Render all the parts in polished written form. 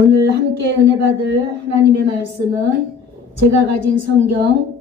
오늘 함께 은혜 받을 하나님의 말씀은 제가 가진 성경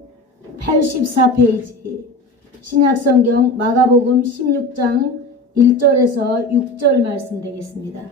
84페이지 신약성경 마가복음 16장 1절에서 6절 말씀 되겠습니다.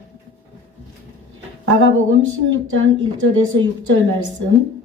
마가복음 16장 1절에서 6절 말씀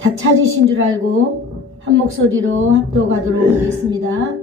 다 찾으신 줄 알고 한 목소리로 합독하도록 하겠습니다.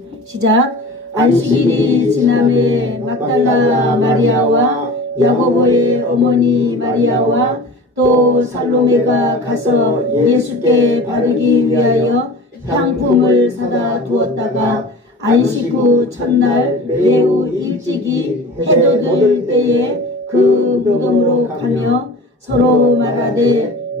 시작. 안식일이 지남에 막달라 마리아와 야고보의 어머니 마리아와 또 살로메가 가서 예수께 바르기 위하여 향품을 사다 두었다가 안식 후 첫날 매우 일찍이 해도 될 때에 그 무덤으로 가며 서로 말하되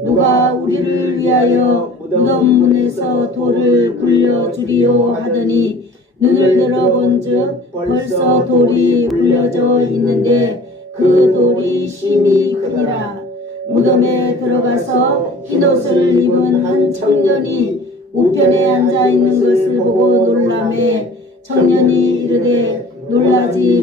누가 우리를 위하여 무덤 문에서 돌을 굴려주리요 하더니 눈을 들어본즉 벌써 돌이 굴려져 있는데 그 돌이 심히 크니라. 무덤에 들어가서 흰옷을 입은 한 청년이 우편에 앉아 있는 것을 보고 놀라매 청년이 이르되 놀라지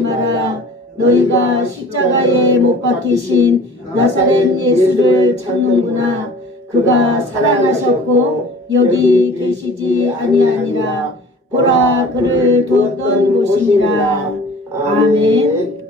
마라. 너희가 십자가에 못 박히신 나사렛 예수를 찾는구나. 그가 살아나셨고 여기 계시지 아니하니라. 보라 그를 두었던 곳이니라. 아멘.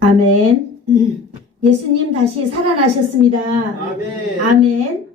아멘. 예수님 다시 살아나셨습니다. 아멘. 아멘.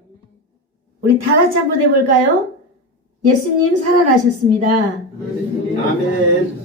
우리 다 같이 한번 해볼까요? 예수님 살아나셨습니다. 아멘.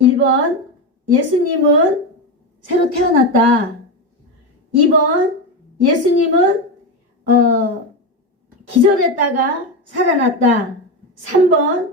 1번 예수님은 새로 태어났다. 2번 예수님은 기절했다가 살아났다. 3번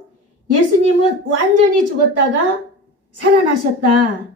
예수님은 완전히 죽었다가 살아나셨다.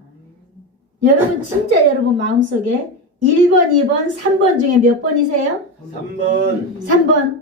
여러분 진짜 여러분 마음속에 1번, 2번, 3번 중에 몇 번이세요? 3번. 3번.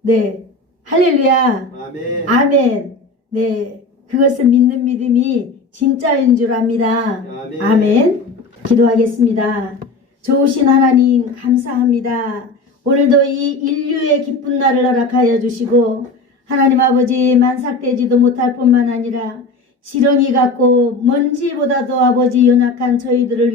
네. 할렐루야. 아멘. 아멘. 네. 그것을 믿는 믿음이 진짜인 줄 압니다. 아멘. 아멘. 기도하겠습니다. 좋으신 하나님 감사합니다. 오늘도 이 인류의 기쁜 날을 허락하여 주시고 하나님 아버지 만삭되지도 못할 뿐만 아니라 지렁이 같고 먼지보다도 아버지 연약한 저희들을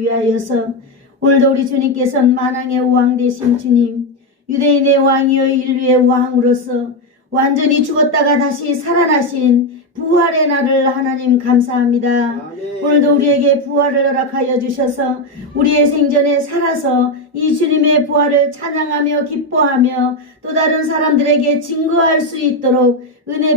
위하여서 오늘도 우리 주님께서 만왕의 왕 되신 주님, 유대인의 왕이요 인류의 왕으로서 완전히 죽었다가 다시 살아나신 부활의 날을 하나님 감사합니다. 아멘. 오늘도 우리에게 부활을 허락하여 주셔서 우리의 생전에 살아서 이 주님의 부활을 찬양하며 기뻐하며 또 다른 사람들에게 증거할 수 있도록 은혜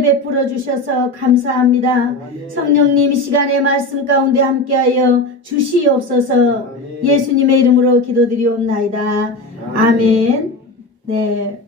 베풀어 주셔서 감사합니다. 아멘. 성령님 이 시간의 말씀 가운데 함께하여 주시옵소서. 아멘. 예수님의 이름으로 기도드리옵나이다. 아멘. 네.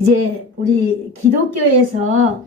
이제 우리 기독교에서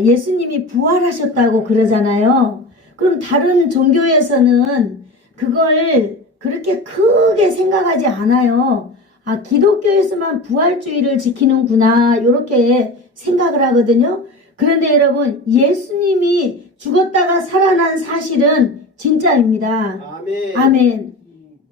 예수님이 부활하셨다고 그러잖아요. 그럼 다른 종교에서는 그걸 그렇게 크게 생각하지 않아요. 아, 기독교에서만 부활주의를 지키는구나 이렇게 생각을 하거든요. 그런데 여러분 예수님이 죽었다가 살아난 사실은 진짜입니다. 아멘. 아멘.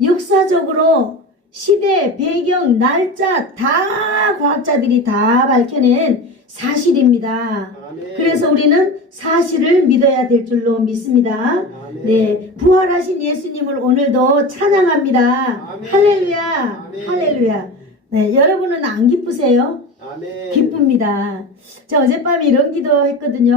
역사적으로 시대, 배경, 날짜 다 과학자들이 다 밝혀낸 사실입니다. 아멘. 그래서 우리는 사실을 믿어야 될 줄로 믿습니다. 아멘. 네, 부활하신 예수님을 오늘도 찬양합니다. 아멘. 할렐루야. 아멘. 할렐루야. 네, 여러분은 안 기쁘세요? 아멘. 기쁩니다. 저 어젯밤에 이런 기도 했거든요.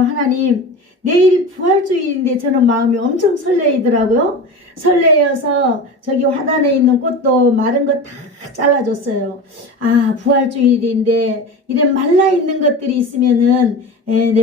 하나님, 내일 부활주일인데 저는 마음이 엄청 설레이더라고요. 설레어서 저기 화단에 있는 꽃도 마른 거 다 잘라줬어요. 아, 부활주일인데 이런 말라있는 것들이 있으면은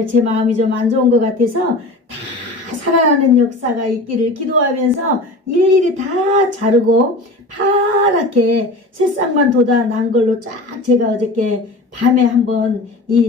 제 마음이 좀 안 좋은 것 같아서 다 살아나는 역사가 있기를 기도하면서 일일이 다 자르고 파랗게 새싹만 돋아난 걸로 쫙 제가 어저께 밤에 한번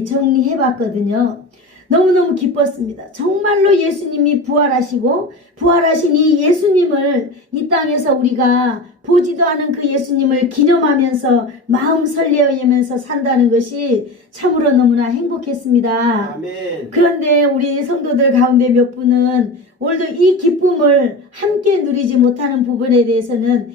정리해 봤거든요. 너무너무 기뻤습니다. 정말로 예수님이 부활하시고 부활하신 이 예수님을 이 땅에서 우리가 보지도 않은 그 예수님을 기념하면서 마음 설레어하면서 산다는 것이 참으로 너무나 행복했습니다. 아멘. 그런데 우리 성도들 가운데 몇 분은 오늘도 이 기쁨을 함께 누리지 못하는 부분에 대해서는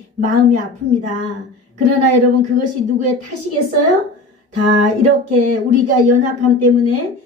마음이 아픕니다. 그러나 여러분 그것이 누구의 탓이겠어요? 다 이렇게 우리가 연약함 때문에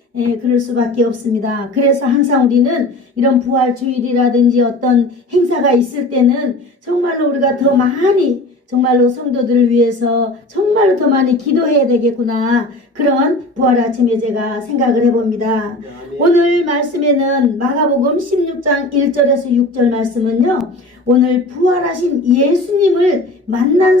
그럴 수밖에 없습니다. 그래서 항상 우리는 이런 부활주일이라든지 어떤 행사가 있을 때는 정말로 우리가 더 많이 정말로 성도들을 위해서 정말로 더 많이 기도해야 되겠구나. 그런 부활 아침에 제가 생각을 해봅니다. 오늘 말씀에는 마가복음 16장 1절에서 6절 말씀은요. 오늘 부활하신 예수님을 만난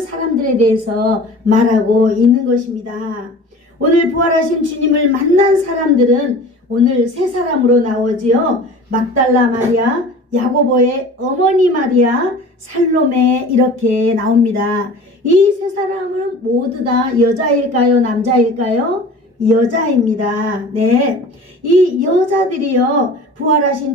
사람들에 대해서 말하고 있는 것입니다. 오늘 부활하신 주님을 만난 사람들은 오늘 세 사람으로 나오지요. 막달라 마리아, 야고보의 어머니 마리아, 살로메 이렇게 나옵니다. 이 세 사람은 모두 다 여자일까요? 남자일까요? 여자입니다. 네, 이 여자들이요 부활하신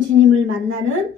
주님을 만나는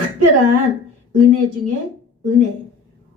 특별한 은혜 중에 은혜,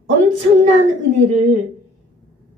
엄청난 은혜를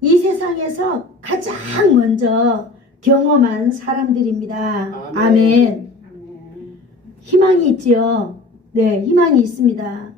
이 세상에서 가장 먼저 경험한 사람들입니다. 아멘. 희망이 있지요. 네, 희망이 있습니다.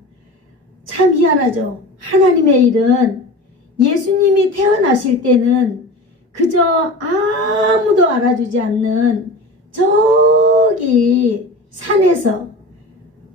참 희한하죠. 하나님의 일은 예수님이 태어나실 때는 그저 아무도 알아주지 않는 저기 산에서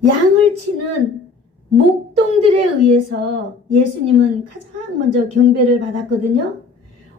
양을 치는 목동들에 의해서 예수님은 가장 먼저 경배를 받았거든요.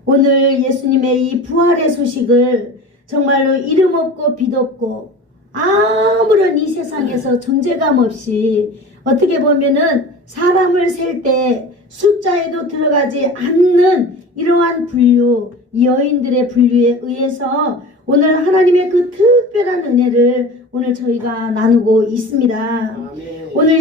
오늘 예수님의 이 부활의 소식을 정말로 이름 없고 빛 없고 아무런 이 세상에서 존재감 없이 어떻게 보면은 사람을 셀 때 숫자에도 들어가지 않는 이러한 분류, 여인들의 분류에 의해서 오늘 하나님의 그 특별한 은혜를 오늘 저희가 나누고 있습니다. 아멘. 오늘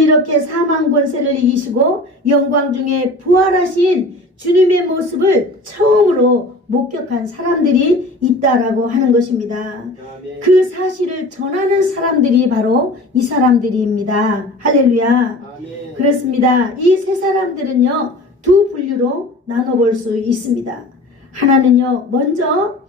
이렇게 사망 권세를 이기시고 영광 중에 부활하신 주님의 모습을 처음으로 목격한 사람들이 있다라고 하는 것입니다. 아멘. 그 사실을 전하는 사람들이 바로 이 사람들입니다. 할렐루야. 아멘. 그렇습니다. 이 세 사람들은요 두 분류로 나눠볼 수 있습니다. 하나는요 먼저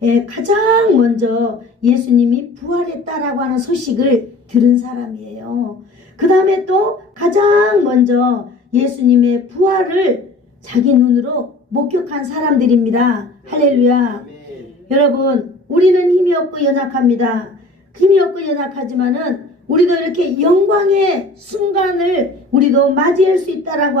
가장 먼저 예수님이 부활했다라고 하는 소식을 들은 사람이에요. 그 다음에 또 가장 먼저 예수님의 부활을 자기 눈으로 목격한 사람들입니다. 할렐루야. 아멘. 여러분 우리는 힘이 없고 연약합니다. 힘이 없고 연약하지만은 우리도 이렇게 영광의 순간을 우리도 맞이할 수 있다라고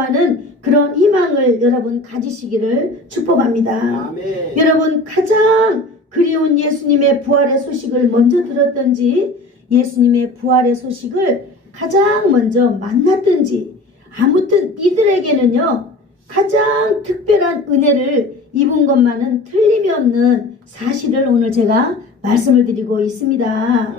하는 그런 희망을 여러분 가지시기를 축복합니다. 아멘. 여러분 가장 그리운 예수님의 부활의 소식을 먼저 들었던지 예수님의 부활의 소식을 가장 먼저 만났던지 아무튼 이들에게는요 가장 특별한 은혜를 입은 것만은 틀림이 없는 사실을 오늘 제가 말씀을 드리고 있습니다.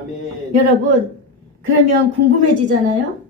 아멘. 여러분 그러면 궁금해지잖아요.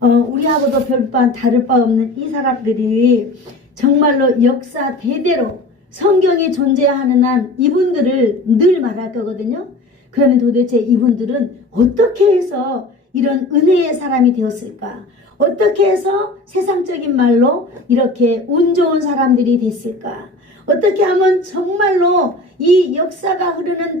우리하고도 별반 다를 바 없는 이 사람들이 정말로 역사 대대로 성경이 존재하는 한 이분들을 늘 말할 거거든요. 그러면 도대체 이분들은 어떻게 해서 이런 은혜의 사람이 되었을까? 어떻게 해서 세상적인 말로 이렇게 운 좋은 사람들이 됐을까? 어떻게 하면 정말로 이 역사가 흐르는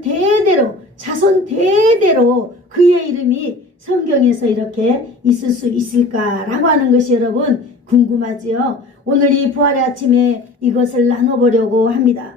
대대로 자손 대대로 그의 이름이 성경에서 이렇게 있을 수 있을까라고 하는 것이 여러분 궁금하지요. 오늘 이 부활의 아침에 이것을 나눠보려고 합니다.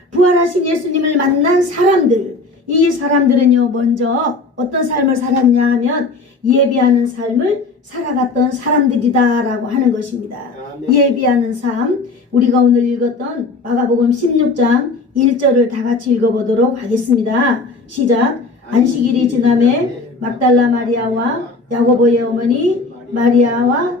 부활하신 예수님을 만난 사람들, 이 사람들은요 먼저 어떤 삶을 살았냐 하면 예비하는 삶을 살아갔던 사람들이다라고 하는 것입니다. 아멘. 예비하는 삶, 우리가 오늘 읽었던 마가복음 16장 1절을 다 같이 읽어보도록 하겠습니다. 시작. 안식일이 지남에 막달라 마리아와 야고보의 어머니 마리아와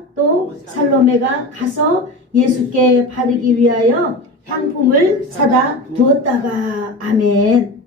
또 살로메가 가서 예수께 바르기 위하여 향품을 사다 두었다가. 아멘.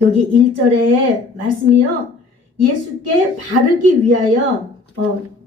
여기 1절에 말씀이요 예수께 바르기 위하여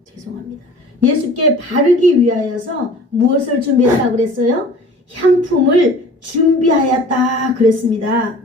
죄송합니다. 예수께 바르기 위하여서 무엇을 준비했다고 그랬어요? 향품을 준비하였다 그랬습니다.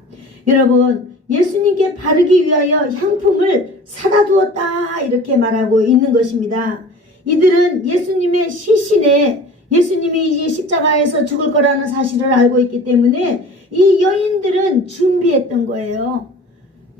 여러분 예수님께 바르기 위하여 향품을 사다 두었다 이렇게 말하고 있는 것입니다. 이들은 예수님의 시신에 예수님이 이제 십자가에서 죽을 거라는 사실을 알고 있기 때문에 이 여인들은 준비했던 거예요.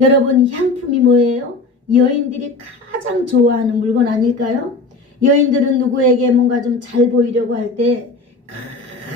여러분 향품이 뭐예요? 여인들이 가장 좋아하는 물건 아닐까요? 여인들은 누구에게 뭔가 좀 잘 보이려고 할 때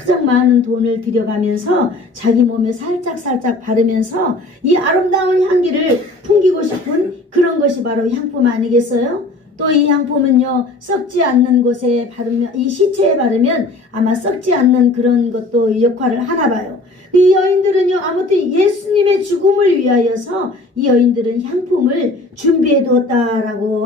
가장 많은 돈을 들여가면서 자기 몸에 살짝 바르면서 이 아름다운 향기를 풍기고 싶은 그런 것이 바로 향품 아니겠어요? 또 이 향품은요, 썩지 않는 곳에 바르면, 이 시체에 바르면 아마 썩지 않는 그런 것도 역할을 하나 봐요. 이 여인들은요, 아무튼 예수님의 죽음을 위하여서 이 여인들은 향품을 준비해 두었다라고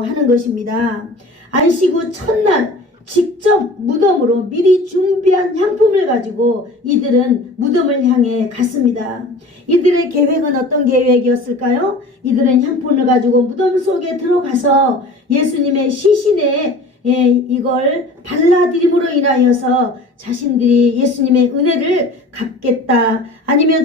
하는 것입니다. 안식 후 첫날 직접 무덤으로 미리 준비한 향품을 가지고 이들은 무덤을 향해 갔습니다. 이들의 계획은 어떤 계획이었을까요? 이들은 향품을 가지고 무덤 속에 들어가서 예수님의 시신에 이걸 발라드림으로 인하여서 자신들이 예수님의 은혜를 갚겠다. 아니면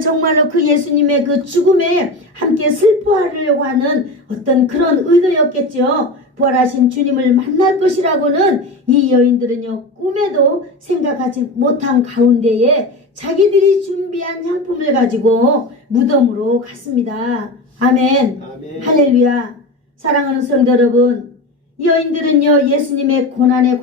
정말로 그 예수님의 그 죽음에 함께 슬퍼하려고 하는 어떤 그런 의도였겠죠. 부활하신 주님을 만날 것이라고는 이 여인들은요, 꿈에도 생각하지 못한 가운데에 자기들이 준비한 향품을 가지고 무덤으로 갔습니다. 아멘. 아멘. 할렐루야. 사랑하는 성도 여러분, 이 여인들은요, 예수님의 고난의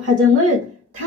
과정을 다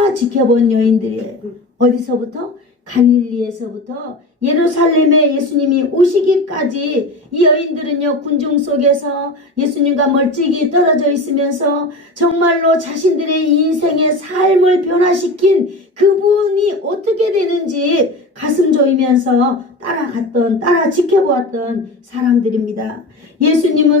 지켜본 여인들이에요. 어디서부터? 갈릴리에서부터 예루살렘에 예수님이 오시기까지 이 여인들은요, 군중 속에서 예수님과 멀찍이 떨어져 있으면서 정말로 자신들의 인생의 삶을 변화시킨 그분이 어떻게 되는지 가슴 조이면서 따라 지켜보았던 사람들입니다. 예수님은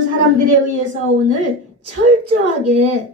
사람들에 의해서 오늘 철저하게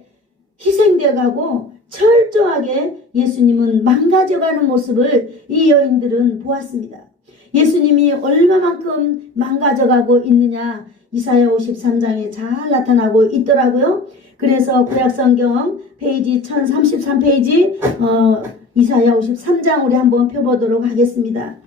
희생되어 가고 철저하게 예수님은 망가져가는 모습을 이 여인들은 보았습니다. 예수님이 얼마만큼 망가져가고 있느냐, 이사야 53장에 잘 나타나고 있더라고요. 그래서 구약성경 페이지 1033페이지 이사야 53장 우리 한번 펴보도록 하겠습니다.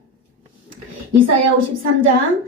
이사야 53장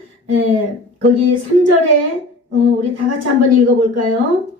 거기 3절에 우리 다 같이 한번 읽어볼까요?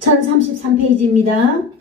1033페이지입니다.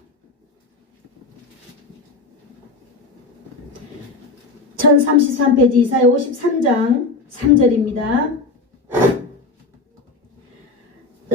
1033페이지 이사야 53장 3절입니다.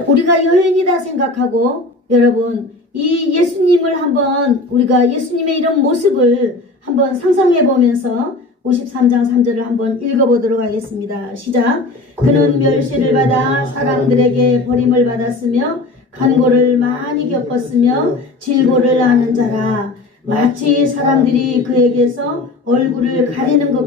우리가 여인이다 생각하고 여러분 이 예수님을 한번 우리가 예수님의 이런 모습을 한번 상상해 보면서 53장 3절을 한번 읽어보도록 하겠습니다. 시작. 그는 멸시를 받아 사람들에게 버림을 받았으며 간고를 많이 겪었으며 질고를 아는 자라. 마치 사람들이 그에게서 얼굴을 가리는 것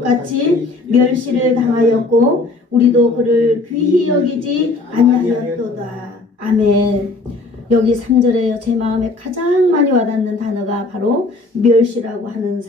같이 멸시를 당하였고 우리도 그를 귀히 여기지 아니하였도다. 아멘. 여기 3절에 제 마음에 가장 많이 와닿는 단어가 바로 멸시라고 하는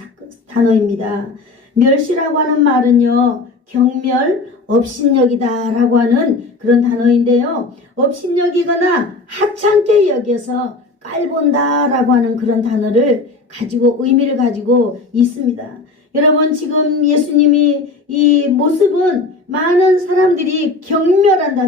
단어입니다. 멸시라고 하는 말은요, 경멸, 업신여기다 라고 하는 그런 단어인데요. 업신여기거나 하찮게 여겨서 깔본다 라고 하는 그런 단어를 가지고 의미를 가지고 있습니다. 여러분 지금 예수님이 이 모습은 많은 사람들이 경멸한다,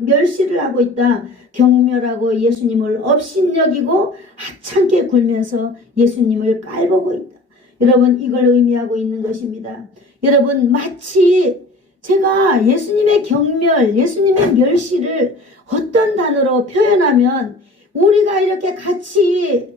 멸시를 하고 있다. 경멸하고 예수님을 업신여기고 하찮게 굴면서 예수님을 깔보고 있다. 여러분 이걸 의미하고 있는 것입니다. 여러분 마치 제가 예수님의 경멸, 예수님의 멸시를 어떤 단어로 표현하면 우리가 이렇게 같이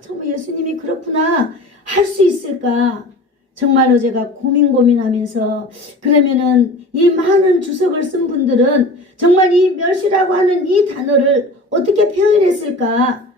정말 예수님이 그렇구나 할 수 있을까? 정말로 제가 고민하면서 그러면은 이 많은 주석을 쓴 분들은 정말 이 멸시라고 하는 이 단어를 어떻게 표현했을까?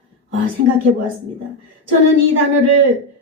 생각해 보았습니다. 저는 이 단어를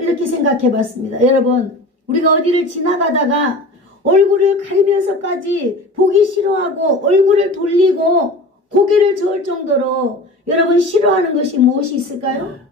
이렇게 생각해 봤습니다. 여러분 우리가 어디를 지나가다가 얼굴을 가리면서까지 보기 싫어하고 얼굴을 돌리고 고개를 저을 정도로 여러분 싫어하는 것이 무엇이 있을까요?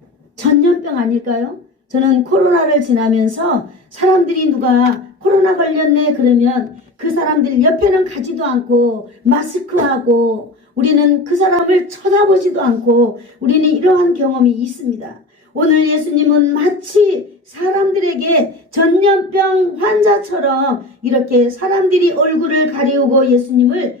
전염병 아닐까요? 저는 코로나를 지나면서 사람들이 누가 코로나 걸렸네 그러면 그 사람들 옆에는 가지도 않고 마스크하고 우리는 그 사람을 쳐다보지도 않고 우리는 이러한 경험이 있습니다. 오늘 예수님은 마치 사람들에게 전염병 환자처럼 이렇게 사람들이 얼굴을 가리우고 예수님을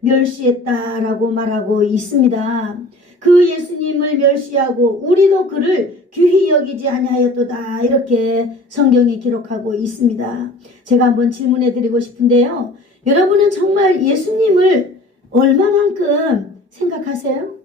멸시했다라고 말하고 있습니다. 그 예수님을 멸시하고 우리도 그를 귀히 여기지 아니하였도다 이렇게 성경이 기록하고 있습니다. 제가 한번 질문해 드리고 싶은데요. 여러분은 정말 예수님을 얼마만큼 생각하세요?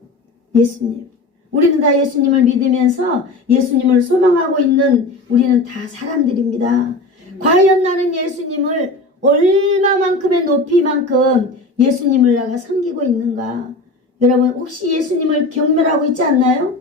예수님 우리는 다 예수님을 믿으면서 예수님을 소망하고 있는 우리는 다 사람들입니다. 과연 나는 예수님을 얼마만큼의 높이만큼 예수님을 내가 섬기고 있는가? 여러분 혹시 예수님을 경멸하고 있지 않나요?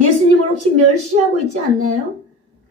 예수님을 혹시 멸시하고 있지 않나요?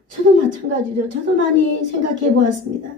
저도 마찬가지죠. 저도 많이 생각해 보았습니다.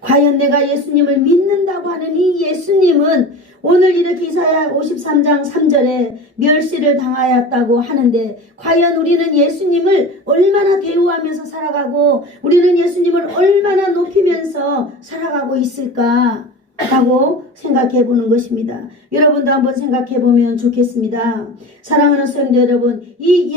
과연 내가 예수님을 믿는다고 하는 이 예수님은 오늘 이렇게 이사야 53장 3절에 멸시를 당하였다고 하는데 과연 우리는 예수님을 얼마나 대우하면서 살아가고 우리는 예수님을 얼마나 높이면서 살아가고 있을까 라고 생각해 보는 것입니다. 여러분도 한번 생각해 보면 좋겠습니다. 사랑하는 성도 여러분, 이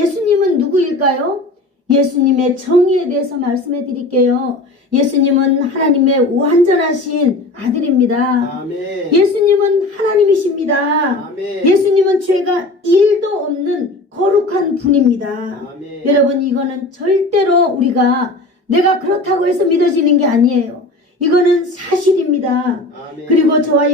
예수님은 누구일까요? 예수님의 정의에 대해서 말씀해 드릴게요. 예수님은 하나님의 완전하신 아들입니다. 아멘. 예수님은 하나님이십니다. 아멘. 예수님은 죄가 1도 없는 거룩한 분입니다. 아멘. 여러분 이거는 절대로 우리가 내가 그렇다고 해서 믿어지는 게 아니에요. 이거는 사실입니다. 아멘. 그리고 저와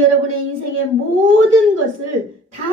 여러분의 인생의 모든 것을 다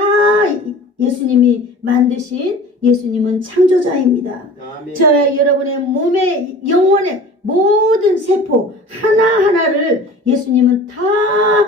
예수님이 만드신 예수님은 창조자입니다. 아멘. 저와 여러분의 몸의 영혼의 모든 세포 하나하나를 예수님은 다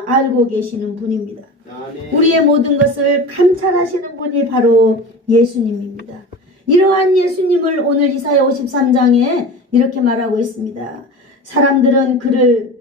알고 계시는 분입니다. 아멘. 우리의 모든 것을 감찰하시는 분이 바로 예수님입니다. 이러한 예수님을 오늘 이사야 53장에 이렇게 말하고 있습니다. 사람들은 그를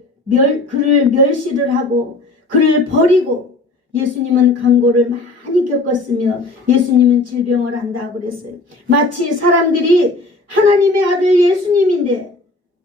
멸시를 하고 그를 버리고 예수님은 강고를 많이 겪었으며 예수님은 질병을 한다고 그랬어요. 마치 사람들이 하나님의 아들 예수님인데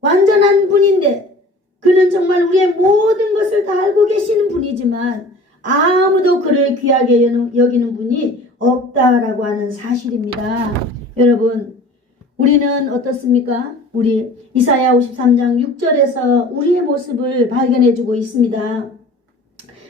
완전한 분인데 그는 정말 우리의 모든 것을 다 알고 계시는 분이지만 아무도 그를 귀하게 여기는 분이 없다라고 하는 사실입니다. 여러분 우리는 어떻습니까? 우리 이사야 53장 6절에서 우리의 모습을 발견해주고 있습니다.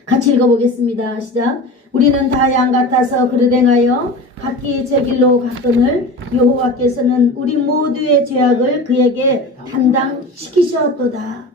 같이 읽어보겠습니다. 시작. 우리는 다 양 같아서 그릇 행하여 각기 제 길로 갔거늘 여호와께서는 우리 모두의 죄악을 그에게 담당시키셨도다.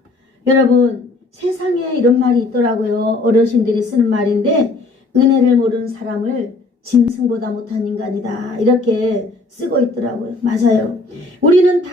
여러분 세상에 이런 말이 있더라고요. 어르신들이 쓰는 말인데 은혜를 모르는 사람을 짐승보다 못한 인간이다 이렇게 쓰고 있더라고요. 맞아요. 우리는 다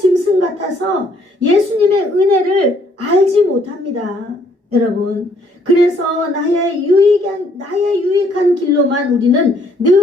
짐승 같아서 예수님의 은혜를 알지 못합니다. 여러분 그래서 나의 유익한 길로만 우리는 늘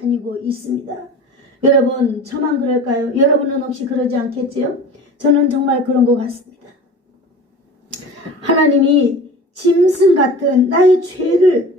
다니고 있습니다. 여러분 저만 그럴까요? 여러분은 혹시 그러지 않겠지요? 저는 정말 그런 것 같습니다. 하나님이 짐승 같은 나의 죄를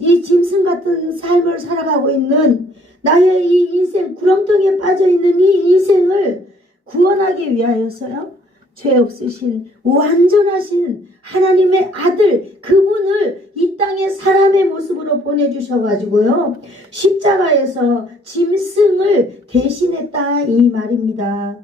이 짐승 같은 삶을 살아가고 있는 나의 이 인생 구렁텅이에 빠져있는 이 인생을 구원하기 위하여서요. 죄 없으신 완전하신 하나님의 아들 그분을 이 땅에 사람의 모습으로 보내주셔가지고요. 십자가에서 짐승을 대신했다 이 말입니다.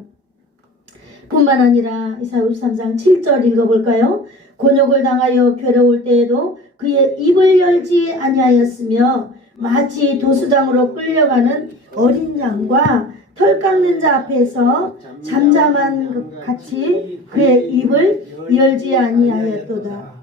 뿐만 아니라 이사야 53장 7절 읽어볼까요? 곤욕을 당하여 괴로울 때에도 그의 입을 열지 아니하였으며 마치 도수장으로 끌려가는 어린 양과 털 깎는 자 앞에서 잠잠한 것 같이 그의 입을 열지 아니하였도다.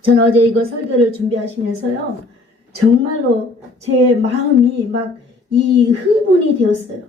전 어제 이거 설교를 준비하시면서요. 정말로 제 마음이 막 이 흥분이 되었어요.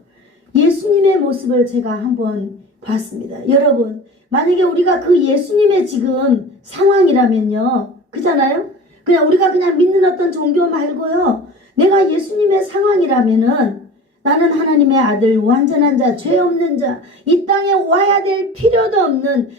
예수님의 모습을 제가 한번 봤습니다. 여러분 만약에 우리가 그 예수님의 지금 상황이라면요. 그잖아요? 그냥 우리가 그냥 믿는 어떤 종교 말고요. 내가 예수님의 상황이라면은 나는 하나님의 아들 완전한 자 죄 없는 자 이 땅에 와야 될 필요도 없는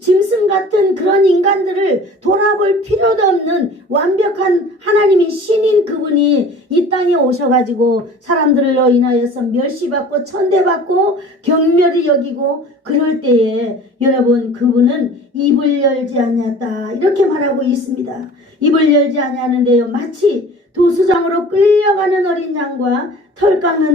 짐승 같은 그런 인간들을 돌아볼 필요도 없는 완벽한 하나님이 신인 그분이 이 땅에 오셔가지고 사람들로 인하여서 멸시받고 천대받고 경멸이 여기고 그럴 때에 여러분 그분은 입을 열지 아니했다 이렇게 말하고 있습니다. 입을 열지 아니하는데요. 마치 도수장으로 끌려가는 어린 양과 털 깎는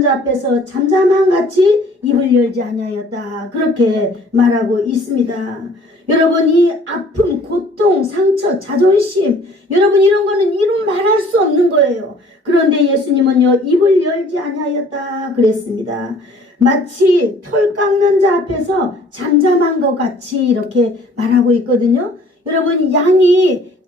자 앞에서 잠잠한 같이 입을 열지 아니하였다 그렇게 말하고 있습니다. 여러분 이 아픔, 고통, 상처, 자존심 여러분 이런 거는 이루 말할 수 없는 거예요. 그런데 예수님은요 입을 열지 아니하였다 그랬습니다. 마치 털 깎는 자 앞에서 잠잠한 것 같이 이렇게 말하고 있거든요. 여러분 양이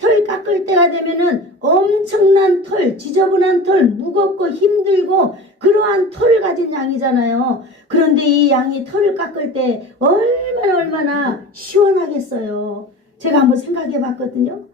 털 깎을 때가 되면은 엄청난 털, 지저분한 털, 무겁고 힘들고 그러한 털을 가진 양이잖아요. 그런데 이 양이 털을 깎을 때 얼마나 시원하겠어요. 제가 한번 생각해 봤거든요.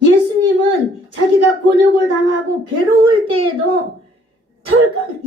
예수님은 자기가 곤욕을 당하고 괴로울 때에도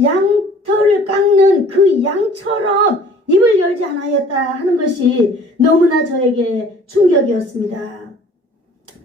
양털을 깎는 그 양처럼 입을 열지 않았다 하는 것이 너무나 저에게 충격이었습니다.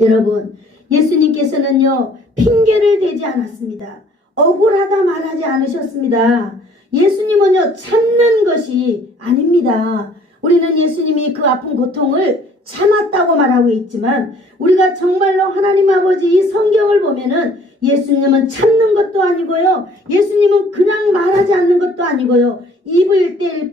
여러분, 예수님께서는요, 핑계를 대지 않았습니다. 억울하다 말하지 않으셨습니다. 예수님은요, 참는 것이 아닙니다. 우리는 예수님이 그 아픈 고통을 참았다고 말하고 있지만 우리가 정말로 하나님 아버지 이 성경을 보면은 예수님은 참는 것도 아니고요, 예수님은 그냥 말하지 않는 것도 아니고요, 입을 뗄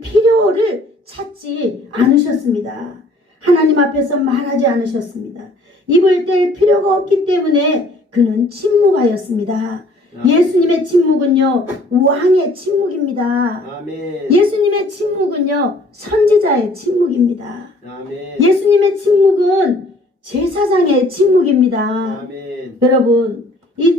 필요를 찾지 않으셨습니다. 하나님 앞에서 말하지 않으셨습니다. 입을 뗄 필요가 없기 때문에 그는 침묵하였습니다. 예수님의 침묵은요, 왕의 침묵입니다. 아멘. 예수님의 침묵은요, 선지자의 침묵입니다. 아멘. 예수님의 침묵은 제사장의 침묵입니다. 아멘. 여러분, 이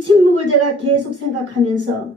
침묵을 제가 계속 생각하면서,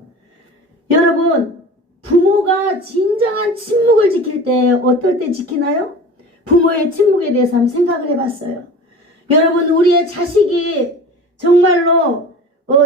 여러분, 부모가 진정한 침묵을 지킬 때 어떨 때 지키나요? 부모의 침묵에 대해서 한번 생각을 해봤어요. 여러분, 우리의 자식이 정말로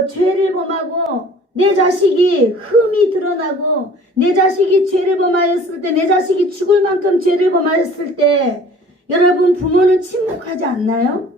죄를 범하고 내 자식이 흠이 드러나고 내 자식이 죄를 범하였을 때, 내 자식이 죽을 만큼 죄를 범하였을 때 여러분, 부모는 침묵하지 않나요?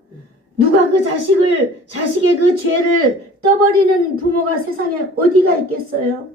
누가 그 자식의 그 죄를 떠버리는 부모가 세상에 어디가 있겠어요?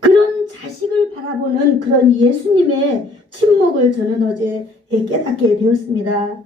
그런 자식을 바라보는 그런 예수님의 침묵을 저는 어제 깨닫게 되었습니다.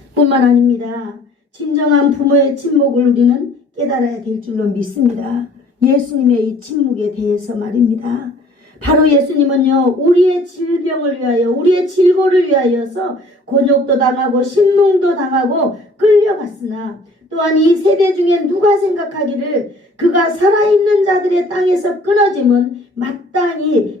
뿐만 아닙니다. 진정한 부모의 침묵을 우리는 깨달아야 될 줄로 믿습니다. 예수님의 이 침묵에 대해서 말입니다. 바로 예수님은요, 우리의 질병을 위하여, 우리의 질고를 위하여서 곤욕도 당하고 신문도 당하고 끌려갔으나 또한 이 세대 중에 누가 생각하기를 그가 살아있는 자들의 땅에서 끊어짐은 마땅히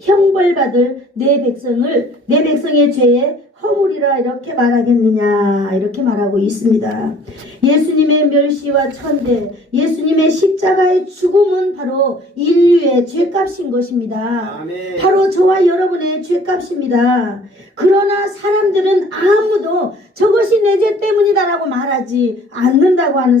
형벌받을 내 백성의 죄에 허물이라 이렇게 말하겠느냐, 이렇게 말하고 있습니다. 예수님의 멸시와 천대, 예수님의 십자가의 죽음은 바로 인류의 죄값인 것입니다. 아멘. 바로 저와 여러분의 죄값입니다. 그러나 사람들은 아무도 저것이 내 죄 때문이다라고 말하지 않는다고 하는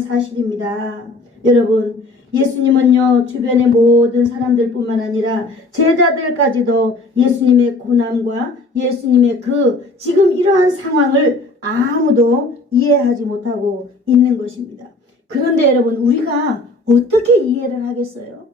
사실입니다. 여러분, 예수님은요, 주변의 모든 사람들뿐만 아니라 제자들까지도 예수님의 고난과 예수님의 그 지금 이러한 상황을 아무도 이해하지 못하고 있는 것입니다. 그런데 여러분, 우리가 어떻게 이해를 하겠어요?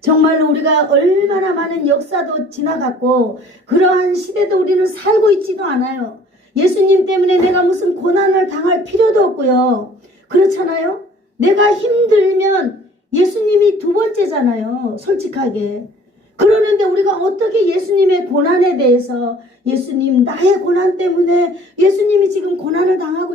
정말로 우리가 얼마나 많은 역사도 지나갔고 그러한 시대도 우리는 살고 있지도 않아요. 예수님 때문에 내가 무슨 고난을 당할 필요도 없고요. 그렇잖아요? 내가 힘들면 예수님이 두 번째잖아요. 솔직하게. 그러는데 우리가 어떻게 예수님의 고난에 대해서 예수님, 나의 고난 때문에 예수님이 지금 고난을 당하고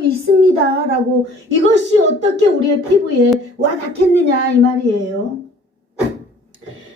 있습니다 라고, 이것이 어떻게 우리의 피부에 와닿겠느냐 이 말이에요.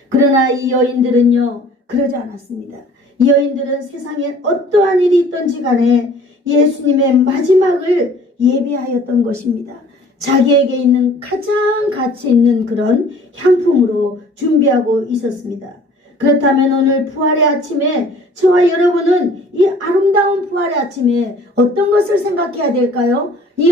그러나 이 여인들은요, 그러지 않았습니다. 이 여인들은 세상에 어떠한 일이 있든지 간에 예수님의 마지막을 예비하였던 것입니다. 자기에게 있는 가장 가치 있는 그런 향품으로 준비하고 있었습니다. 그렇다면 오늘 부활의 아침에 저와 여러분은 이 아름다운 부활의 아침에 어떤 것을 생각해야 될까요? 이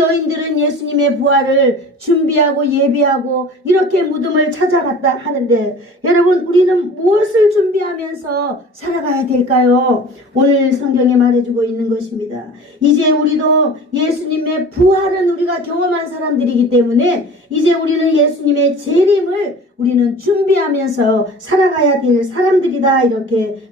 여인들은 예수님의 부활을 준비하고 예비하고 이렇게 무덤을 찾아갔다 하는데, 여러분, 우리는 무엇을 준비하면서 살아가야 될까요? 오늘 성경에 말해주고 있는 것입니다. 이제 우리도 예수님의 부활은 우리가 경험한 사람들이기 때문에 이제 우리는 예수님의 재림을 우리는 준비하면서 살아가야 될 사람들이다, 이렇게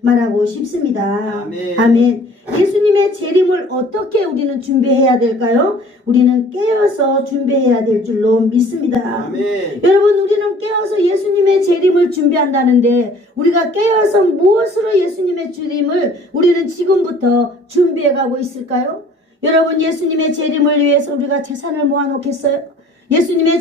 말하고 싶습니다. 아멘. 아멘. 예수님의 재림을 어떻게 우리는 준비해야 될까요? 우리는 깨어서 준비해야 될 줄로 믿습니다. 아멘. 여러분, 우리는 깨어서 예수님의 재림을 준비한다는데 우리가 깨어서 무엇으로 예수님의 재림을 우리는 지금부터 준비해가고 있을까요? 여러분, 예수님의 재림을 위해서 우리가 재산을 모아놓겠어요? 예수님의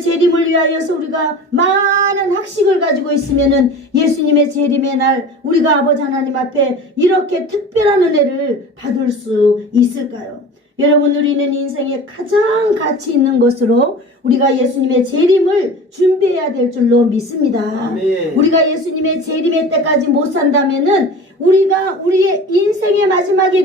재림을 위하여서 우리가 많은 학식을 가지고 있으면은 예수님의 재림의 날 우리가 아버지 하나님 앞에 이렇게 특별한 은혜를 받을 수 있을까요? 여러분, 우리는 인생에 가장 가치 있는 것으로 우리가 예수님의 재림을 준비해야 될 줄로 믿습니다. 아멘. 우리가 예수님의 재림의 때까지 못 산다면은 우리가 우리의 인생의 마지막이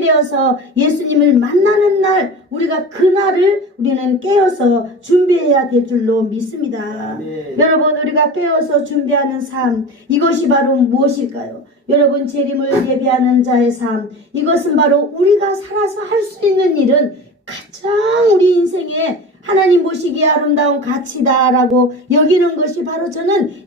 되어서 예수님을 만나는 날, 우리가 그날을 우리는 깨어서 준비해야 될 줄로 믿습니다. 아멘. 여러분, 우리가 깨어서 준비하는 삶, 이것이 바로 무엇일까요? 여러분, 재림을 예비하는 자의 삶, 이것은 바로 우리가 살아서 할 수 있는 일은 가장 우리 인생에 하나님 보시기에 아름다운 가치다라고 여기는 것이 바로 저는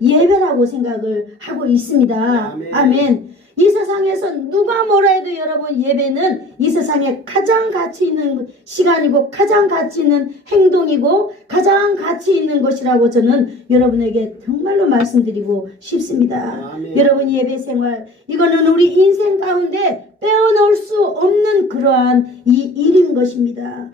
예배라고 생각을 하고 있습니다. 아멘. 아멘. 이 세상에서 누가 뭐라 해도 여러분, 예배는 이 세상에 가장 가치 있는 시간이고 가장 가치 있는 행동이고 가장 가치 있는 것이라고 저는 여러분에게 정말로 말씀드리고 싶습니다. 아멘. 여러분, 예배 생활, 이거는 우리 인생 가운데 빼어놓을 수 없는 그러한 이 일인 것입니다.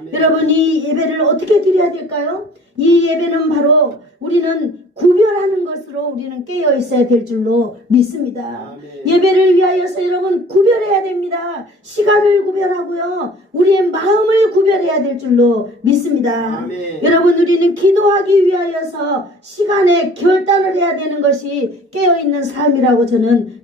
아멘. 여러분, 이 예배를 어떻게 드려야 될까요? 이 예배는 바로 우리는 구별하는 것으로 우리는 깨어 있어야 될 줄로 믿습니다. 아멘. 예배를 위하여서 여러분 구별해야 됩니다. 시간을 구별하고요, 우리의 마음을 구별해야 될 줄로 믿습니다. 아멘. 여러분, 우리는 기도하기 위하여서 시간에 결단을 해야 되는 것이 깨어있는 삶이라고 저는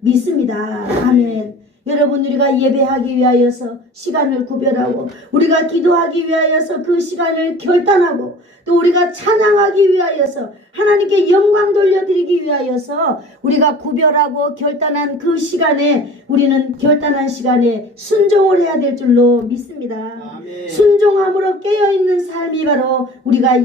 믿습니다. 아멘. 여러분, 우리가 예배하기 위하여서 시간을 구별하고 우리가 기도하기 위하여서 그 시간을 결단하고 또 우리가 찬양하기 위하여서 하나님께 영광 돌려드리기 위하여서 우리가 구별하고 결단한 그 시간에 우리는 결단한 시간에 순종을 해야 될 줄로 믿습니다. 아멘. 순종함으로 깨어있는 삶이 바로 우리가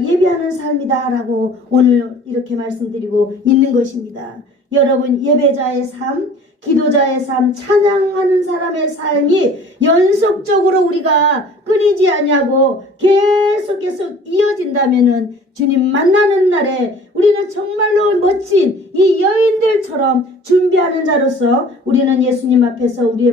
예배하는 삶이다라고 오늘 이렇게 말씀드리고 있는 것입니다. 여러분, 예배자의 삶, 기도자의 삶, 찬양하는 사람의 삶이 연속적으로 우리가 끊이지 않냐고 계속 이어진다면은 주님 만나는 날에 우리는 정말로 멋진 이 여인들처럼 준비하는 자로서 우리는 예수님 앞에서 우리의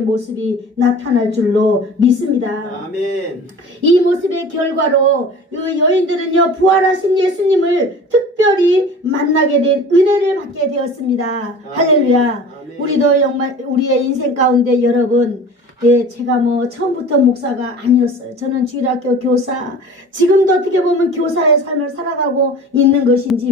모습이 나타날 줄로 믿습니다. 아멘. 이 모습의 결과로 이 여인들은요, 부활하신 예수님을 특별히 만나게 된 은혜를 받게 되었습니다. 아멘. 할렐루야. 아멘. 우리도 정말 우리의 인생 가운데 여러분, 예, 제가 뭐 처음부터 목사가 아니었어요. 저는 주일학교 교사, 지금도 어떻게 보면 교사의 삶을 살아가고 있는 것인지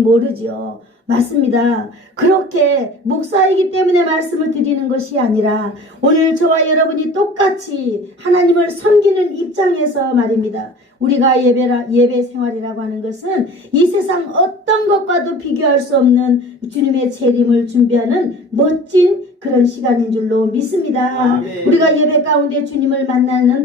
모르죠. 맞습니다. 그렇게 목사이기 때문에 말씀을 드리는 것이 아니라 오늘 저와 여러분이 똑같이 하나님을 섬기는 입장에서 말입니다. 우리가 예배 생활이라고 하는 것은 이 세상 어떤 것과도 비교할 수 없는 주님의 재림을 준비하는 멋진 그런 시간인 줄로 믿습니다. 아멘. 우리가 예배 가운데 주님을 만나는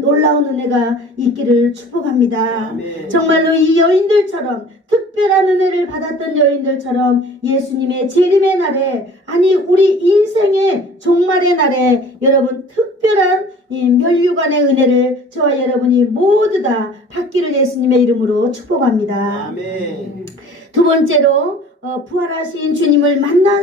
놀라운 은혜가 있기를 축복합니다. 아멘. 정말로 이 여인들처럼 특별한 은혜를 받았던 여인들처럼 예수님의 재림의 날에, 아니 우리 인생의 종말의 날에 여러분 특별한 이 면류관의 은혜를 저와 여러분이 모두 다 받기를 예수님의 이름으로 축복합니다. 아멘. 두 번째로 부활하신 주님을 만난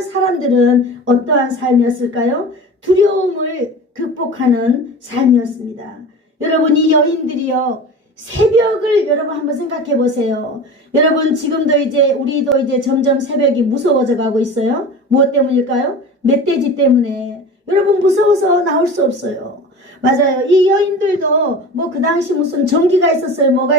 사람들은 어떠한 삶이었을까요? 두려움을 극복하는 삶이었습니다. 여러분, 이 여인들이요, 새벽을 여러분 한번 생각해 보세요. 여러분, 지금도 우리도 점점 새벽이 무서워져 가고 있어요. 무엇 때문일까요? 멧돼지 때문에. 여러분, 무서워서 나올 수 없어요. 맞아요. 이 여인들도 뭐 그 당시 무슨 전기가 있었어요? 뭐가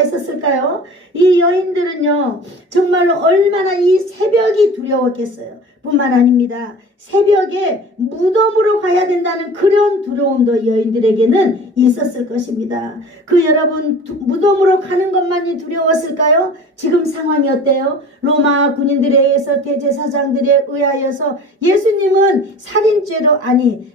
있었을까요? 이 여인들은요, 정말로 얼마나 이 새벽이 두려웠겠어요. 뿐만 아닙니다. 새벽에 무덤으로 가야 된다는 그런 두려움도 여인들에게는 있었을 것입니다. 그 여러분, 무덤으로 가는 것만이 두려웠을까요? 지금 상황이 어때요? 로마 군인들에 의해서 대제사장들에 의하여서 예수님은 살인죄로, 아니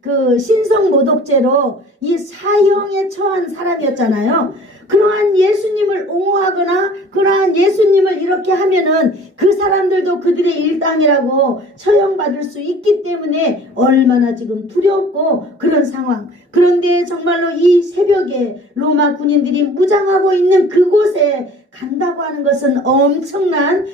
그 신성모독죄로 이 사형에 처한 사람이었잖아요. 그러한 예수님을 옹호하거나 그러한 예수님을 이렇게 하면은 그 사람들도 그들의 일당이라고 처형받을 수 있기 때문에 얼마나 지금 두렵고 그런 상황. 그런데 정말로 이 새벽에 로마 군인들이 무장하고 있는 그곳에 간다고 하는 것은 엄청난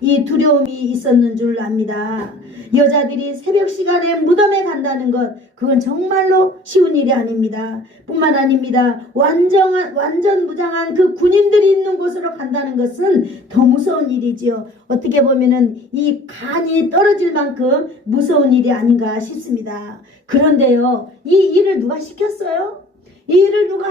이 두려움이 있었는 줄 압니다. 여자들이 새벽 시간에 무덤에 간다는 것, 그건 정말로 쉬운 일이 아닙니다. 뿐만 아닙니다. 완전 무장한 그 군인들이 있는 곳으로 간다는 것은 더 무서운 일이지요. 어떻게 보면은 이 간이 떨어질 만큼 무서운 일이 아닌가 싶습니다. 그런데요, 이 일을 누가 시켰어요? 이 일을 누가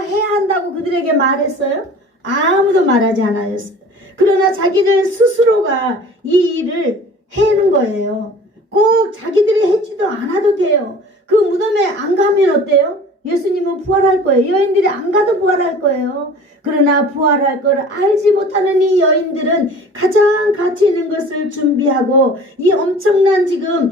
해야 한다고 그들에게 말했어요? 아무도 말하지 않았어요. 그러나 자기들 스스로가 이 일을 해는 거예요. 꼭 자기들이 해지도 않아도 돼요. 그 무덤에 안 가면 어때요? 예수님은 부활할 거예요. 여인들이 안 가도 부활할 거예요. 그러나 부활할 걸 알지 못하는 이 여인들은 가장 가치 있는 것을 준비하고 이 엄청난 지금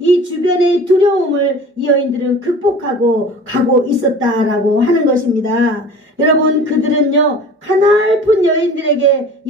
이 주변의 두려움을 이 여인들은 극복하고 가고 있었다라고 하는 것입니다. 여러분, 그들은요 가냘픈 여인들에게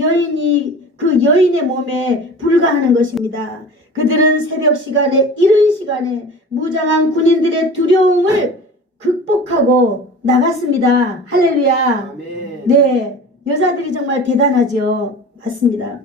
그 여인의 몸에 불과하는 것입니다. 그들은 새벽 시간에 이른 시간에 무장한 군인들의 두려움을 극복하고 나갔습니다. 할렐루야. 아멘. 네, 여자들이 정말 대단하죠. 맞습니다.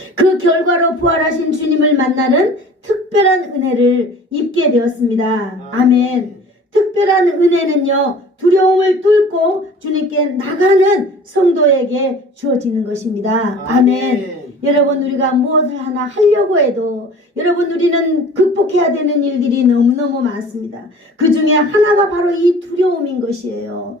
그 결과로 부활하신 주님을 만나는 특별한 은혜를 입게 되었습니다. 아멘. 특별한 은혜는요, 두려움을 뚫고 주님께 나가는 성도에게 주어지는 것입니다. 아멘. 여러분, 우리가 무엇을 하나 하려고 해도 여러분, 우리는 극복해야 되는 일들이 너무너무 많습니다. 그 중에 하나가 바로 이 두려움인 것이에요.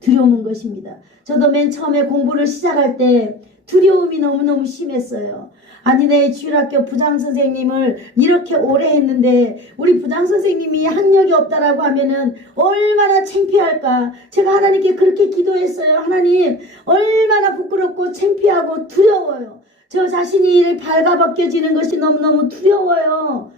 두려움인 것입니다. 저도 맨 처음에 공부를 시작할 때 두려움이 너무너무 심했어요. 아니, 내 주일학교 부장선생님을 이렇게 오래 했는데 우리 부장선생님이 학력이 없다라고 하면은 얼마나 창피할까. 제가 하나님께 그렇게 기도했어요. 하나님, 얼마나 부끄럽고 창피하고 두려워요. 저 자신이 발가벗겨지는 것이 너무너무 두려워요.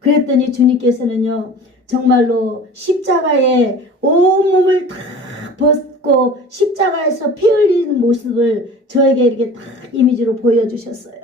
그랬더니 주님께서는요, 정말로 십자가에 온몸을 다 벗고 십자가에서 피 흘리는 모습을 저에게 이렇게 딱 이미지로 보여주셨어요.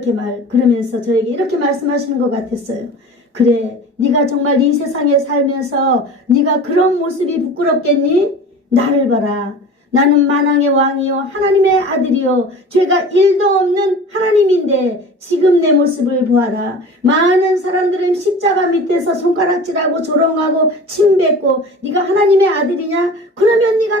그러면서 저에게 이렇게 말씀하시는 것 같았어요. 그래, 네가 정말 이 세상에 살면서 네가 그런 모습이 부끄럽겠니? 나를 봐라. 나는 만왕의 왕이요 하나님의 아들이요 죄가 1도 없는 하나님인데 지금 내 모습을 보아라. 많은 사람들은 십자가 밑에서 손가락질하고 조롱하고 침뱉고 네가 하나님의 아들이냐? 그러면 네가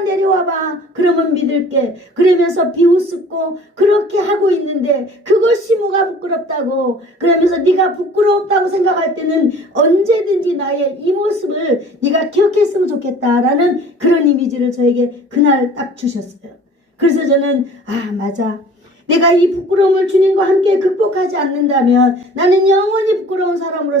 내려와봐. 그러면 믿을게. 그러면서 비웃고 그렇게 하고 있는데 그것이 뭐가 부끄럽다고. 그러면서 네가 부끄럽다고 생각할 때는 언제든지 나의 이 모습을 네가 기억했으면 좋겠다라는 그런 이미지를 저에게 그날 딱 주셨어요. 그래서 저는 맞아. 내가 이 부끄러움을 주님과 함께 극복하지 않는다면 나는 영원히 부끄러운 사람으로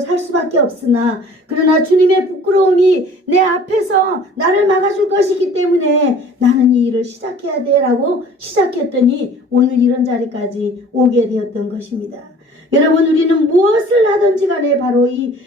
살 수밖에 없으나 그러나 주님의 부끄러움이 내 앞에서 나를 막아줄 것이기 때문에 나는 이 일을 시작해야 돼 라고 시작했더니 오늘 이런 자리까지 오게 되었던 것입니다. 여러분, 우리는 무엇을 하든지 간에 바로 이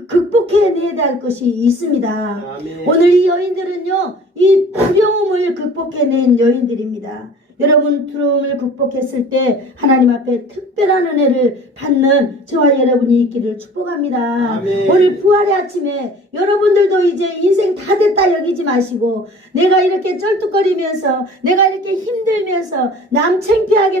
극복해내야 할 것이 있습니다. 아멘. 오늘 이 여인들은요, 이 두려움을 극복해낸 여인들입니다. 여러분, 두려움을 극복했을 때 하나님 앞에 특별한 은혜를 받는 저와 여러분이 있기를 축복합니다. 아멘. 오늘 부활의 아침에 여러분들도 이제 인생 다 됐다 여기지 마시고 내가 이렇게 쩔뚝거리면서 내가 이렇게 힘들면서 남 창피하게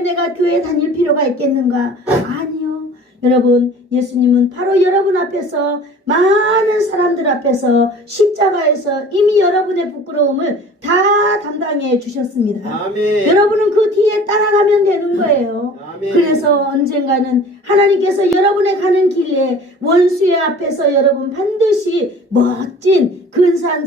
내가 교회 다닐 필요가 있겠는가? 아니요. 여러분, 예수님은 바로 여러분 앞에서 많은 사람들 앞에서 십자가에서 이미 여러분의 부끄러움을 다 담당해 주셨습니다. 아멘. 여러분은 그 뒤에 따라가면 되는 거예요. 아멘. 그래서 언젠가는 하나님께서 여러분의 가는 길에 원수의 앞에서 여러분 반드시 멋진 근사한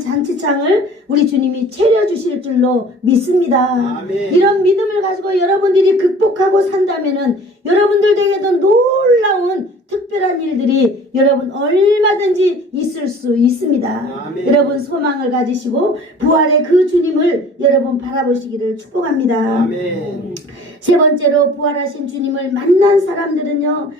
잔치창을 우리 주님이 차려주실 줄로 믿습니다. 아멘. 이런 믿음을 가지고 여러분들이 극복하고 산다면은 여러분들에게도 놀라운 특별한 일들이 여러분 얼마든지 있을 수 있습니다. 아멘. 여러분 소망을 가지시고 부활의 그 주님을 여러분 바라보시기를 축복합니다. 아멘. 세 번째로 부활하신 주님을 만난 사람들은요,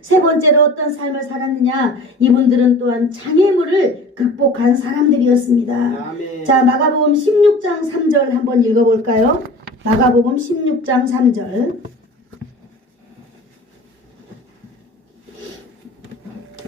세 번째로 어떤 삶을 살았느냐? 이분들은 또한 장애물을 극복한 사람들이었습니다. 아멘. 자, 마가복음 16장 3절 한번 읽어볼까요? 마가복음 16장 3절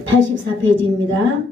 84페이지입니다.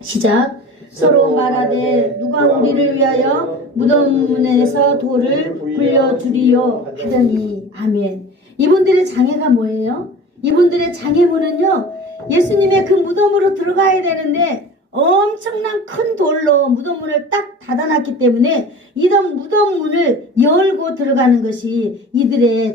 시작. 서로 말하되 누가 우리를 위하여 무덤 문에서 돌을 굴려주리요 하더니. 아멘. 이분들의 장애가 뭐예요? 이분들의 장애물은요, 예수님의 그 무덤으로 들어가야 되는데 엄청난 큰 돌로 무덤 문을 딱 닫아놨기 때문에 이런 무덤 문을 열고 들어가는 것이 이들의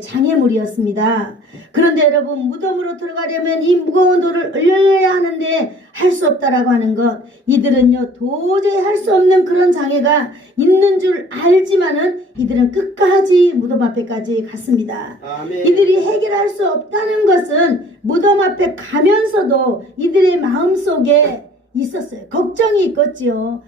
장애물이었습니다. 그런데 여러분, 무덤으로 들어가려면 이 무거운 돌을 올려야 하는데 할 수 없다라고 하는 것, 이들은요 도저히 할 수 없는 그런 장애가 있는 줄 알지만은 이들은 끝까지 무덤 앞에까지 갔습니다. 아멘. 이들이 해결할 수 없다는 것은 무덤 앞에 가면서도 이들의 마음속에 있었어요. 걱정이 있겠지요.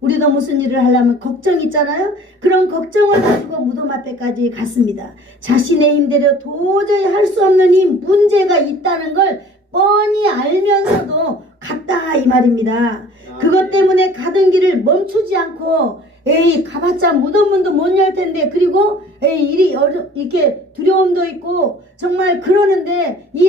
우리도 무슨 일을 하려면 걱정이 있잖아요. 그런 걱정을 가지고 무덤 앞에까지 갔습니다. 자신의 힘대로 도저히 할 수 없는 이 문제가 있다는 걸 뻔히 알면서도 갔다 이 말입니다. 그것 때문에 가던 길을 멈추지 않고 에이 가봤자 무덤 문도 못 열 텐데, 그리고 에이 이렇게 두려움도 있고 정말 그러는데 이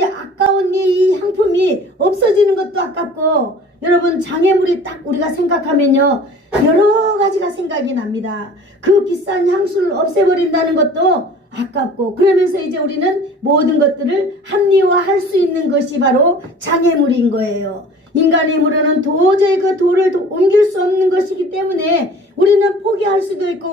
아까운 이 향품이 없어지는 것도 아깝고, 여러분 장애물이 딱 우리가 생각하면요 여러 가지가 생각이 납니다. 그 비싼 향수를 없애버린다는 것도 아깝고, 그러면서 이제 우리는 모든 것들을 합리화할 수 있는 것이 바로 장애물인 거예요. 인간의 힘으로는 도저히 그 돌을 옮길 수 없는 것이기 때문에 우리는 포기할 수도 있고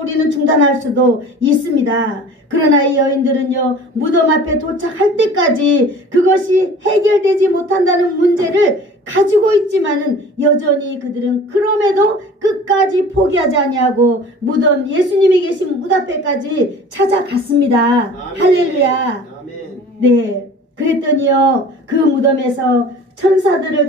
우리는 중단할 수도 있습니다. 그러나 이 여인들은요 무덤 앞에 도착할 때까지 그것이 해결되지 못한다는 문제를 가지고 있지만은 여전히 그들은 그럼에도 끝까지 포기하지 아니하고 무덤, 예수님이 계신 무덤 앞에까지 찾아갔습니다. 아멘. 할렐루야. 아멘. 네, 그랬더니요 그 무덤에서 천사들을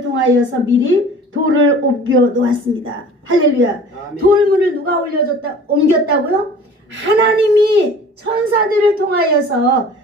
통하여서 미리 돌을 옮겨 놓았습니다. 할렐루야. 아멘. 돌문을 누가 옮겼다고요? 하나님이 천사를 통하여서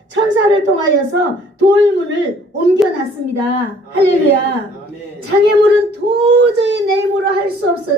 돌문을 옮겨놨습니다. 할렐루야. 아멘. 장애물은 도저히 내 힘으로 할 수 없어.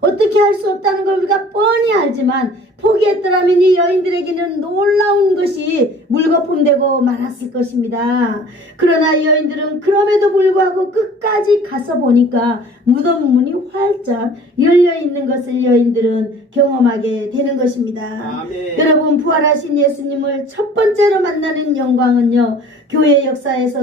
어떻게 할 수 없다는 걸 우리가 뻔히 알지만 포기했더라면 이 여인들에게는 놀라운 것이 물거품되고 말았을 것입니다. 그러나 이 여인들은 그럼에도 불구하고 끝까지 가서 보니까 무덤 문이 활짝 열려있는 것을 여인들은 경험하게 되는 것입니다. 아멘. 여러분, 부활하신 예수님을 첫 번째로 만나는 영광은요 교회 역사에서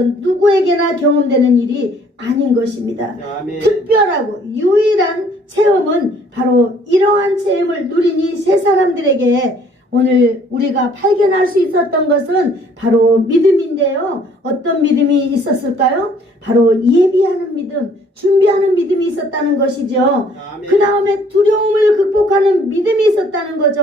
누구에게나 경험되는 일이 아닌 것입니다. 아멘. 특별하고 유일한 체험은 바로 이러한 체험을 누린 이 세 사람들에게 오늘 우리가 발견할 수 있었던 것은 바로 믿음인데요. 어떤 믿음이 있었을까요? 바로 예비하는 믿음, 준비하는 믿음이 있었다는 것이죠. 아멘. 그 다음에 두려움을 극복하는 믿음이 있었다는 거죠.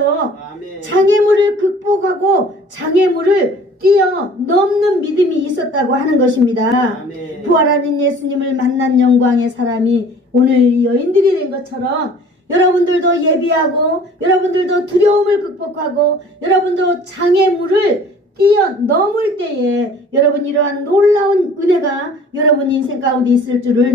아멘. 장애물을 극복하고 장애물을 뛰어넘는 믿음이 있었다고 하는 것입니다. 아멘. 부활하는 예수님을 만난 영광의 사람이 오늘 이 여인들이 된 것처럼 여러분들도 예비하고 여러분들도 두려움을 극복하고 여러분도 장애물을 뛰어넘을 때에 여러분 이러한 놀라운 은혜가 여러분 인생 가운데 있을 줄을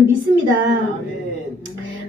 믿습니다. 아멘.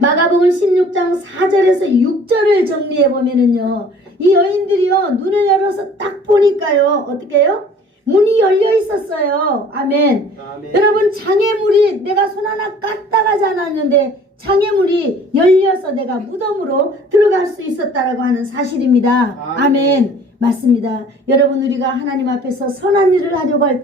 마가복음 16장 4절에서 6절을 정리해 보면은요 이 여인들이요 눈을 열어서 딱 보니까요 어떻게 해요? 문이 열려 있었어요. 아멘. 아멘. 여러분 장애물이 내가 손 하나 까딱 하지 않았는데 장애물이 열려서 내가 무덤으로 들어갈 수 있었다라고 하는 사실입니다. 아멘. 맞습니다. 여러분 우리가 하나님 앞에서 선한 일을 하려고 할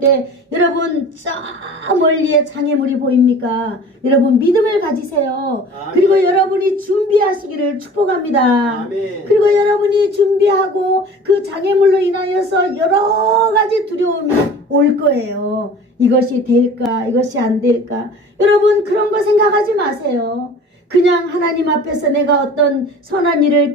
때 여러분 저 멀리에 장애물이 보입니까? 여러분 믿음을 가지세요. 아멘. 그리고 여러분이 준비하시기를 축복합니다. 아멘. 그리고 여러분이 준비하고 그 장애물로 인하여서 여러 가지 두려움이 올 거예요. 이것이 될까? 이것이 안 될까? 여러분 그런 거 생각하지 마세요. 그냥 하나님 앞에서 내가 어떤 선한 일을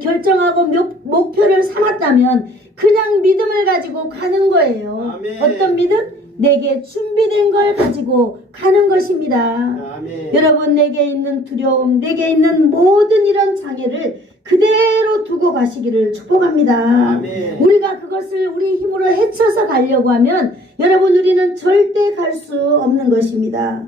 결정하고 목표를 삼았다면 그냥 믿음을 가지고 가는 거예요. 아멘. 어떤 믿음? 내게 준비된 걸 가지고 가는 것입니다. 아멘. 여러분 내게 있는 두려움, 내게 있는 모든 이런 장애를 그대로 두고 가시기를 축복합니다. 아멘. 우리가 그것을 우리 힘으로 헤쳐서 가려고 하면 여러분 우리는 절대 갈 수 없는 것입니다.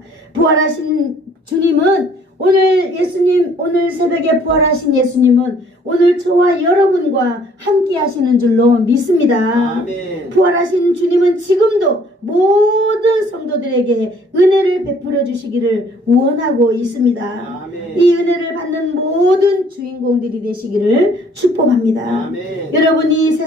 부활하신 주님은 오늘 새벽에 부활하신 예수님은 오늘 저와 여러분과 함께 하시는 줄로 믿습니다. 아멘. 부활하신 주님은 지금도 모든 성도들에게 은혜를 베풀어 주시기를 원하고 있습니다. 아멘. 이 은혜를 받는 모든 주인공들이 되시기를 축복합니다. 아멘. 여러분이 새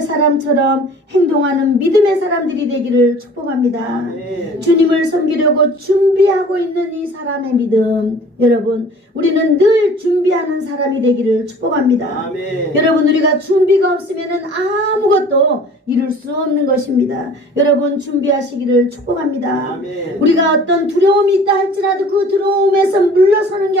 사람처럼 행동하는 믿음의 사람들이 되기를 축복합니다. 아멘. 주님을 섬기려고 준비하고 있는 이 사람의 믿음, 여러분 우리는 늘 준비하는 사람이 되기를 축복합니다. 아멘. 여러분 우리가 준비가 없으면 아무것도 이룰 수 없는 것입니다. 여러분 준비하시기를 축복합니다. 아멘. 우리가 어떤 두려움이 있다 할지라도 그 두려움에서 물러서는 게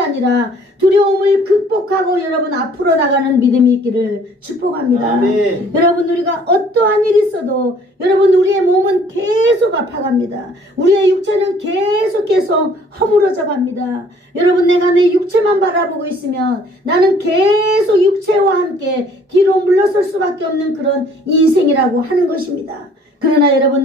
아니라 두려움을 극복하고 여러분 앞으로 나가는 믿음이 있기를 축복합니다. 아멘. 여러분 우리가 어떠한 일이 있어도 여러분 우리의 몸은 계속 아파갑니다. 우리의 육체는 계속 허물어져 갑니다. 여러분 내가 내 육체만 바라보고 있으면 나는 계속 육체와 함께 뒤로 물러설 수밖에 없는 그런 인생이라고 하는 것입니다. 그러나 여러분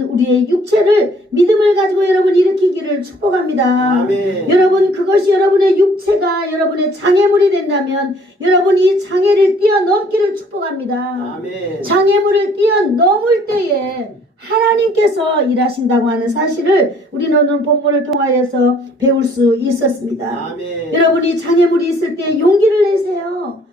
우리의 육체를 믿음을 가지고 여러분 일으키기를 축복합니다. 아멘. 여러분 그것이 여러분의 육체가 여러분의 장애물이 된다면 여러분 이 장애를 뛰어넘기를 축복합니다. 아멘. 장애물을 뛰어넘을 때에 하나님께서 일하신다고 하는 사실을 우리는 오늘 본문을 통하여서 배울 수 있었습니다. 아멘. 여러분이 장애물이 있을 때 용기를 내세요.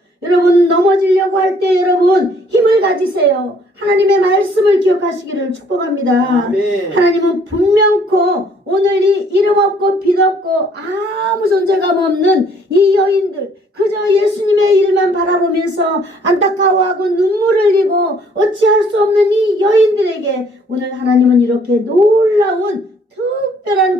여러분 넘어지려고 할 때 여러분 힘을 가지세요. 하나님의 말씀을 기억하시기를 축복합니다. 아멘. 하나님은 분명코 오늘 이 이름 없고 빛 없고 아무 존재감 없는 이 여인들 그저 예수님의 일만 바라보면서 안타까워하고 눈물을 흘리고 어찌할 수 없는 이 여인들에게 오늘 하나님은 이렇게 놀라운 특별한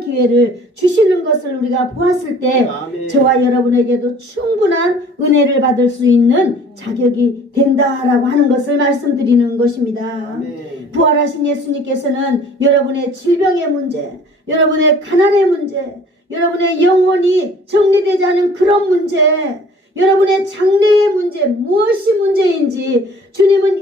기회를 주시는 것을 우리가 보았을 때 아멘. 저와 여러분에게도 충분한 은혜를 받을 수 있는 자격이 된다라고 하는 것을 말씀드리는 것입니다. 아멘. 부활하신 예수님께서는 여러분의 질병의 문제, 여러분의 가난의 문제, 여러분의 영혼이 정리되지 않은 그런 문제, 여러분의 장래의 문제, 무엇이 문제인지 주님은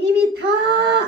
이미 다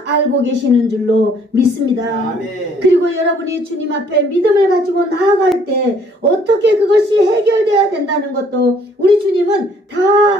알고 계시는 줄로 믿습니다. 아멘. 그리고 여러분이 주님 앞에 믿음을 가지고 나아갈 때 어떻게 그것이 해결되어야 된다는 것도 우리 주님은 다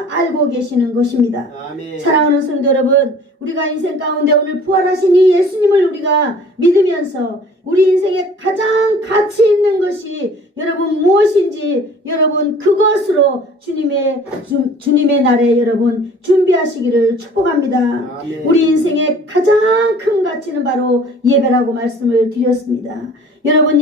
알고 계시는 것입니다. 아멘. 사랑하는 성도 여러분, 우리가 인생 가운데 오늘 부활하신 이 예수님을 우리가 믿으면서 우리 인생에 가장 가치 있는 것이 여러분 무엇인지 여러분 그것으로 주님의 날에 여러분 준비하시기를 축복합니다. 아멘. 우리 인생의 가장 큰 가치는 바로 예배라고 말씀을 드렸습니다. 여러분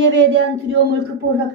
예배에 대한 두려움을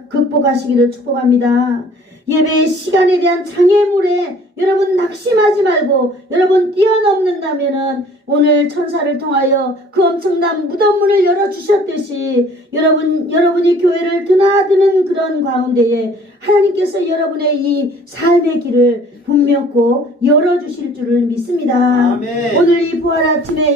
극복하시기를 축복합니다. 예배의 시간에 대한 장애물에 여러분 낙심하지 말고 여러분 뛰어넘는다면은 오늘 천사를 통하여 그 엄청난 무덤문을 열어주셨듯이 여러분이 교회를 드나드는 그런 가운데에 하나님께서 여러분의 이 삶의 길을 분명코 열어주실 줄을 믿습니다. 아멘. 오늘 이 부활 아침에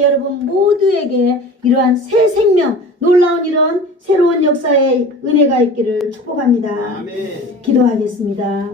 여러분 모두에게 이러한 새 생명 놀라운 이런 새로운 역사의 은혜가 있기를 축복합니다. 아멘. 기도하겠습니다.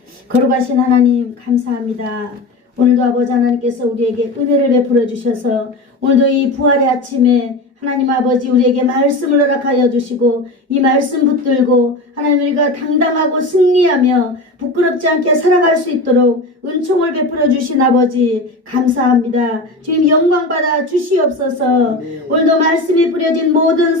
거룩하신 하나님 감사합니다. 오늘도 아버지 하나님께서 우리에게 은혜를 베풀어 주셔서 오늘도 이 부활의 아침에 하나님 아버지 우리에게 말씀을 허락하여 주시고 이 말씀 붙들고 하나님 우리가 당당하고 승리하며 부끄럽지 않게 살아갈 수 있도록 은총을 베풀어 주신 아버지 감사합니다. 주님 영광 받아 주시옵소서. 오늘도 말씀이 뿌려진 모든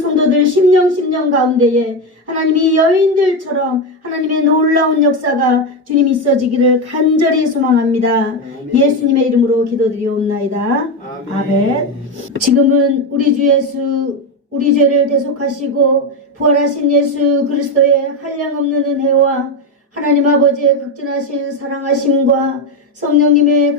성도들 심령 가운데에 하나님이 여인들처럼 하나님의 놀라운 역사가 주님 있어지기를 간절히 소망합니다. 예수님의 이름으로 기도드리옵나이다. 아멘. 지금은 우리 주 예수 우리 죄를 대속하시고 부활하신 예수 그리스도의 한량없는 은혜와 하나님 아버지의 극진하신 사랑하심과 성령님의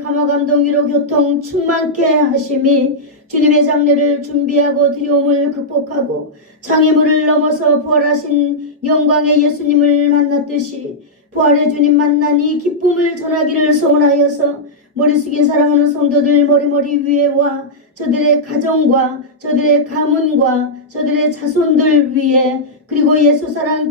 감화감동 위로 교통 충만케 하심이 주님의 장례를 준비하고 두려움을 극복하고 장애물을 넘어서 부활하신 영광의 예수님을 만났듯이 부활의 주님 만나니 기쁨을 전하기를 소원하여서 머리 숙인 사랑하는 성도들 머리 위에와 저들의 가정과 저들의 가문과 저들의 자손들 위에 그리고 예수사랑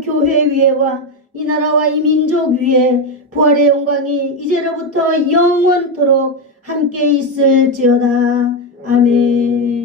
교회 위에와 이 나라와 이 민족 위에 부활의 영광이 이제로부터 영원토록 함께 있을지어다. 아멘.